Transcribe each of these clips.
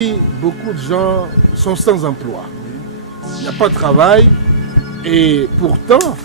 Beaucoup de gens sont sans emploi. Il n'y a pas de travail et pourtant,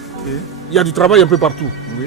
il y a du travail un peu partout. Oui.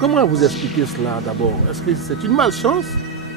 Comment vous expliquez cela d'abord? Est-ce que c'est une malchance?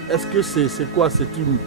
Est-ce que c'est quoi? C'est une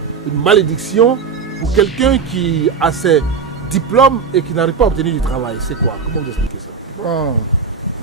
malédiction pour quelqu'un qui a ses diplômes et qui n'arrive pas à obtenir du travail? C'est quoi? Comment vous expliquez ça? Bon,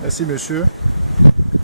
merci monsieur.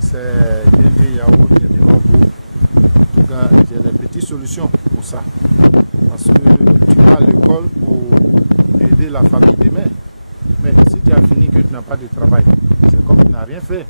C'est bien Yahoo, bien devant vous. En tout cas, j'ai des petites solutions pour ça. Parce que tu vas à l'école pour aider la famille demain. Mais si tu as fini que tu n'as pas de travail, c'est comme tu n'as rien fait.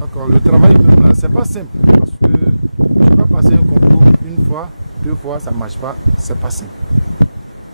Donc le travail même là, c'est pas simple. Parce que tu vas passer un concours une fois, deux fois, ça ne marche pas, c'est pas simple.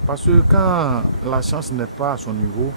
Parce que quand la chance n'est pas à son niveau,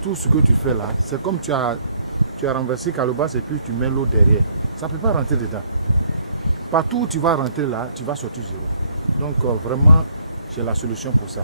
tout ce que tu fais là, c'est comme tu as renversé Calobas et puis tu mets l'eau derrière. Ça ne peut pas rentrer dedans. Partout où tu vas rentrer là, tu vas sortir zéro. Donc vraiment, j'ai la solution pour ça.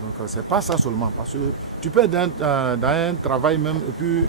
Donc c'est pas ça seulement. Parce que tu peux être dans un travail même et puis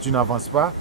tu n'avances pas.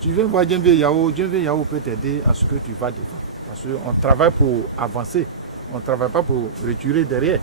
Tu viens voir Djenvé Yahoo peut t'aider à ce que tu vas devant. Parce qu'on travaille pour avancer. On ne travaille pas pour retirer derrière.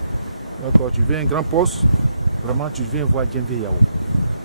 Donc tu veux un grand poste, vraiment tu viens voir Djenvé Yahoo.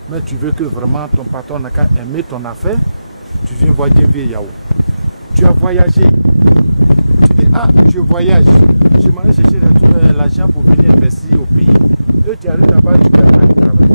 Mais tu veux que vraiment ton patron n'a qu'à aimer ton affaire, tu viens voir Djenvé Yahoo. Tu as voyagé. Tu dis, ah, je voyage. Je m'en vais chercher l'argent pour venir investir au pays. Et tu arrives là-bas, tu peux aller travailler.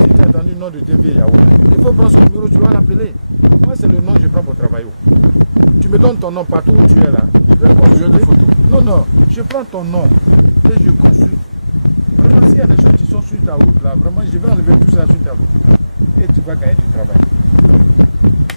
Si tu as entendu le nom de Djenvé Yahoo, il faut prendre son numéro, tu vas l'appeler. Moi, c'est le nom que je prends pour travailler. Tu me donnes ton nom partout où tu es là. Je vais consulter. Des photos. Non, je prends ton nom et je consulte. Vraiment, s'il y a des choses qui sont sur ta route là, vraiment, je vais enlever tout ça sur ta route. Et tu vas gagner du travail.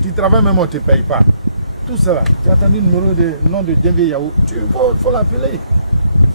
Tu travailles même, on ne te paye pas. Tout ça là, tu as entendu le nom de Djenvé Yahoo, il faut l'appeler.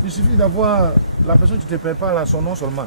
Il suffit d'avoir la personne qui ne te paye pas là, son nom seulement.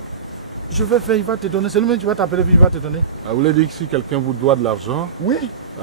Je vais faire, il va te donner. C'est lui-même qui va t'appeler, puis il va te donner. Vous voulez dire que si quelqu'un vous doit de l'argent, oui,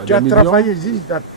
tu as travaillé,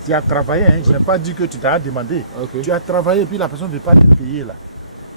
tu as travaillé, hein. Je n'ai pas dit que tu t'as demandé. Okay. Tu as travaillé, puis la personne ne veut pas te payer là.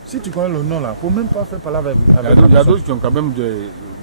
Si tu connais le nom là, il ne faut même pas faire parler avec il y a d'autres qui ont quand même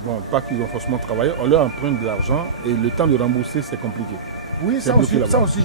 bon, pas qu'ils ont forcément travaillé, on leur emprunte de l'argent et le temps de rembourser c'est compliqué. Oui, ça aussi,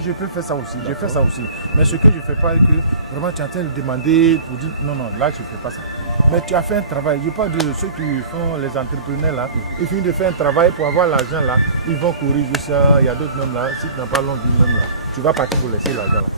je peux faire ça aussi. Je fais ça aussi. Mais ce que je ne fais pas, c'est que vraiment tu es en train de demander pour dire non, là je ne fais pas ça. Mais tu as fait un travail. Je parle de ceux qui font les entrepreneurs là. Ils finissent de faire un travail pour avoir l'argent là. Ils vont courir jusqu'à. Il y a d'autres même là. Si tu n'as pas longue vie même là, tu vas partir pour laisser l'argent là.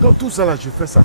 Donc tout ça là, je fais ça.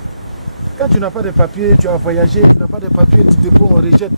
Quand tu n'as pas de papier, tu as voyagé, tu n'as pas de papier, tu déposes, on rejette.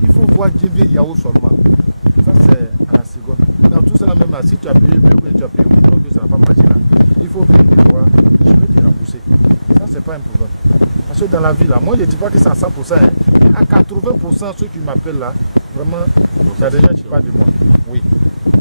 Il faut voir Djenvé Yahoo seulement. Ça c'est à la seconde. Dans tout ça là même là, si tu as payé, tu as payé, donc ça n'a pas marché là. Il faut venir me voir, je vais te rembourser. Ça c'est pas un problème. Parce que dans la vie là, moi je ne dis pas que c'est à 100%, hein. À 80% ceux qui m'appellent là, vraiment, il y a des gens qui parlent de moi. Oui.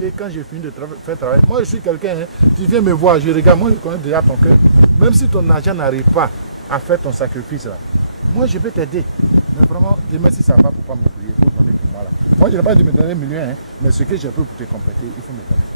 Et quand j'ai fini de faire travail, moi je suis quelqu'un, hein, tu viens me voir, je regarde, moi je connais déjà ton cœur. Même si ton argent n'arrive pas à faire ton sacrifice là, moi je peux t'aider. Mais vraiment, demain si ça va pour ne pas m'oublier, il faut donner pour moi là. Moi je n'ai pas de me donner 1 million, hein, mais ce que j'ai fait pour te compléter, il faut me donner.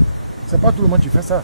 C'est pas tout le monde qui fait ça.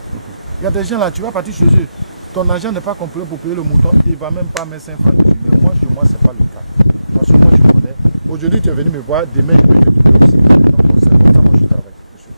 Il y a des gens là, tu vas partir chez eux, ton argent n'est pas complet pour payer le mouton, il ne va même pas mettre 5 francs dessus. Mais moi, chez moi, ce n'est pas le cas. Parce que moi, je connais. Aujourd'hui, tu es venu me voir, demain, je peux te trouver aussi. Donc, c'est comme ça, moi, je travaille. Monsieur.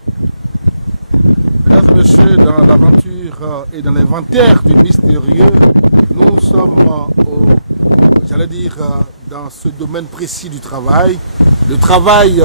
Mesdames et messieurs, dans l'aventure et dans l'inventaire du mystérieux, nous sommes j'allais dire, dans ce domaine précis du travail. Le travail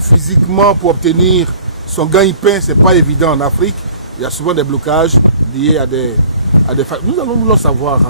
physiquement pour obtenir son gagne-pain, ce n'est pas évident en Afrique. Il y a souvent des blocages liés à des Nous allons vouloir savoir,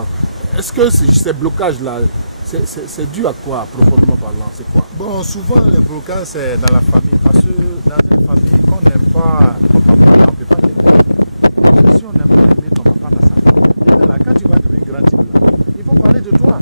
est-ce que ces blocages-là, c'est dû à quoi, profondément parlant? C'est quoi? Bon, souvent, les blocages, c'est dans la famille. Parce que dans une famille, qu'on n'aime pas ton papa, on ne peut pas t'aimer. Si on n'aime pas aimer ton papa dans sa famille, là, quand tu vas devenir grand type, là, ils vont parler de toi.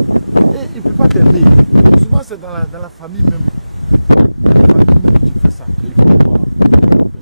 Et ils ne peuvent pas t'aimer. Souvent, c'est dans la famille même. Dans la famille même, tu fais ça. Il faut voir.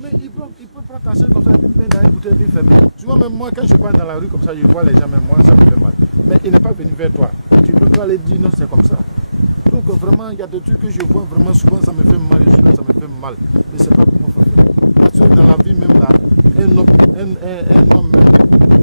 Mais il peut prendre ta chaîne comme ça, il met dans une bouteille, il ferme. Souvent, même moi, quand je passe dans la rue comme ça, je vois les gens, même moi, ça me fait mal. Mais il n'est pas venu vers toi. Tu ne peux pas aller dire non, c'est comme ça. Donc, vraiment, il y a des trucs que je vois vraiment souvent, ça me fait mal. Je suis là, ça me fait mal. Mais ce n'est pas pour moi faire. Parce que dans la vie, même là, un homme même,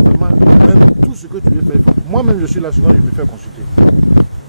vraiment, même tout ce que tu veux faire, moi-même, je suis là, souvent, je me fais consulter.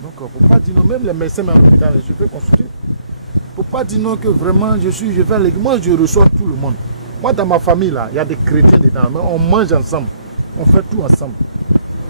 Donc, il ne faut pas dire non, même les médecins, même à l'hôpital, je fais consulter. Il ne faut pas dire non que vraiment je vais à l'église. Moi, je reçois tout le monde. Moi, dans ma famille, là, il y a des chrétiens dedans. Mais on mange ensemble. On fait tout ensemble.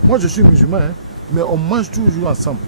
Moi, je suis musulman, hein, mais on mange toujours ensemble.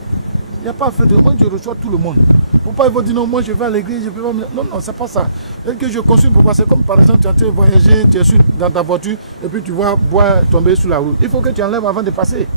Il n'y a pas à faire de moi, je reçois tout le monde. Pour pas ils vont dire non, moi je vais à l'église, je peux pas. Non, non, c'est pas ça. Et que je consulte pour passer, comme par exemple, tu es en train de voyager, tu es dans ta voiture, et puis tu vois boire tomber sous la route. Il faut que tu enlèves avant de passer.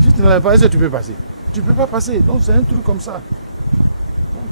Si tu n'enlèves pas, est-ce que tu peux passer? Tu ne peux pas passer. Donc c'est un truc comme ça.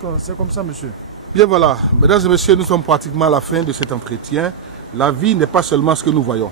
Donc c'est comme ça, monsieur. Bien voilà, mesdames et messieurs, nous sommes pratiquement à la fin de cet entretien. La vie n'est pas seulement ce que nous voyons.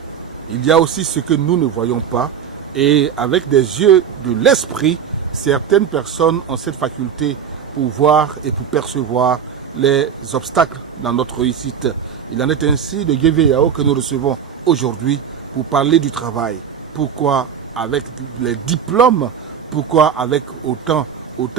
Il y a aussi ce que nous ne voyons pas. Et avec des yeux de l'esprit, certaines personnes ont cette faculté pour voir et pour percevoir les obstacles dans notre réussite. Il en est ainsi de Guévé Yao que nous recevons aujourd'hui pour parler du travail. Pourquoi avec les diplômes, pourquoi avec autant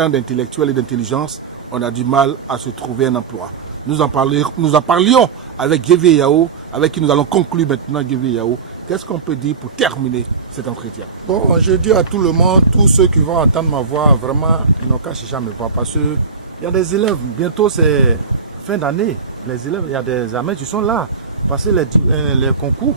d'intellectuels et d'intelligence, on a du mal à se trouver un emploi. Nous en parlions avec Guévé Yao, avec qui nous allons conclure maintenant Guévé Yao. Qu'est-ce qu'on peut dire pour terminer cet entretien? Bon, je dis à tout le monde, tous ceux qui vont entendre ma voix, vraiment, ils n'ont qu'à chercher à me voir parce qu'il y a des élèves, bientôt c'est fin d'année, les élèves, il y a des amis qui sont là, passer les concours.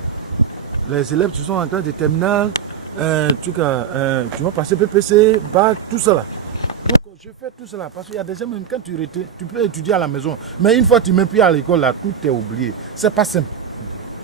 Les élèves qui sont en train de terminale, tu vas passer PPC, bac, tout cela. Donc je fais tout cela parce qu'il y a des gens, même quand tu peux étudier à la maison, mais une fois que tu ne mets plus à l'école, là, tout est oublié. C'est pas simple.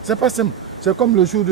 C'est pas simple. C'est comme le jour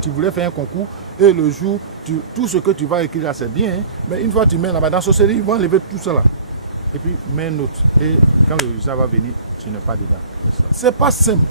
tu voulais faire un concours et le jour, tout ce que tu vas écrire, c'est bien. Hein, mais une fois que tu mets là-bas dans la société, ils vont enlever tout cela. Et puis, mets une note. Et quand le résultat va venir, tu n'es pas dedans. C'est pas simple.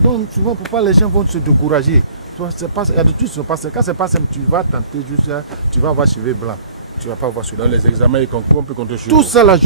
Donc, souvent, pourquoi les gens vont se décourager? Il y a de tout qui se passe. Quand c'est pas simple, tu vas tenter juste, tu vas avoir cheveux blancs. Tu ne vas pas avoir cheveux. Dans les examens et concours, on peut compter sur tout ça là,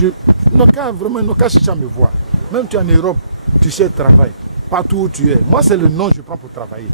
nos cas chercher à me voir. Même tu es en Europe, tu cherches travail. Partout où tu es. Moi, c'est le nom que je prends pour travailler.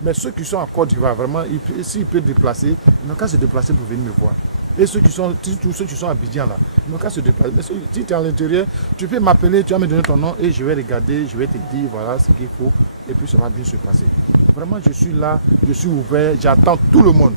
Mais ceux qui sont en Côte d'Ivoire, vraiment, s'ils peuvent déplacer, ils n'ont qu'à se déplacer pour venir me voir. Et tous ceux qui sont à Abidjan là, ils n'ont qu'à se déplacer. Mais si tu es à l'intérieur, tu peux m'appeler, tu vas me donner ton nom et je vais regarder, je vais te dire voilà ce qu'il faut et puis ça va bien se passer. Vraiment, je suis là, je suis ouvert, j'attends tout le monde.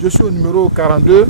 Je suis au numéro 42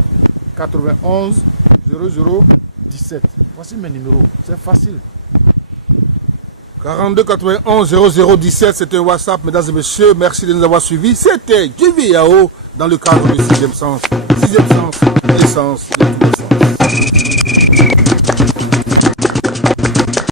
91 00 17. Voici mes numéros, c'est facile. 42 91 00 17, c'est un WhatsApp, mesdames et messieurs. Merci de nous avoir suivis. C'était Guévé Yao dans le cadre du 6e sens. 6e sens, l'essence de tout le sens.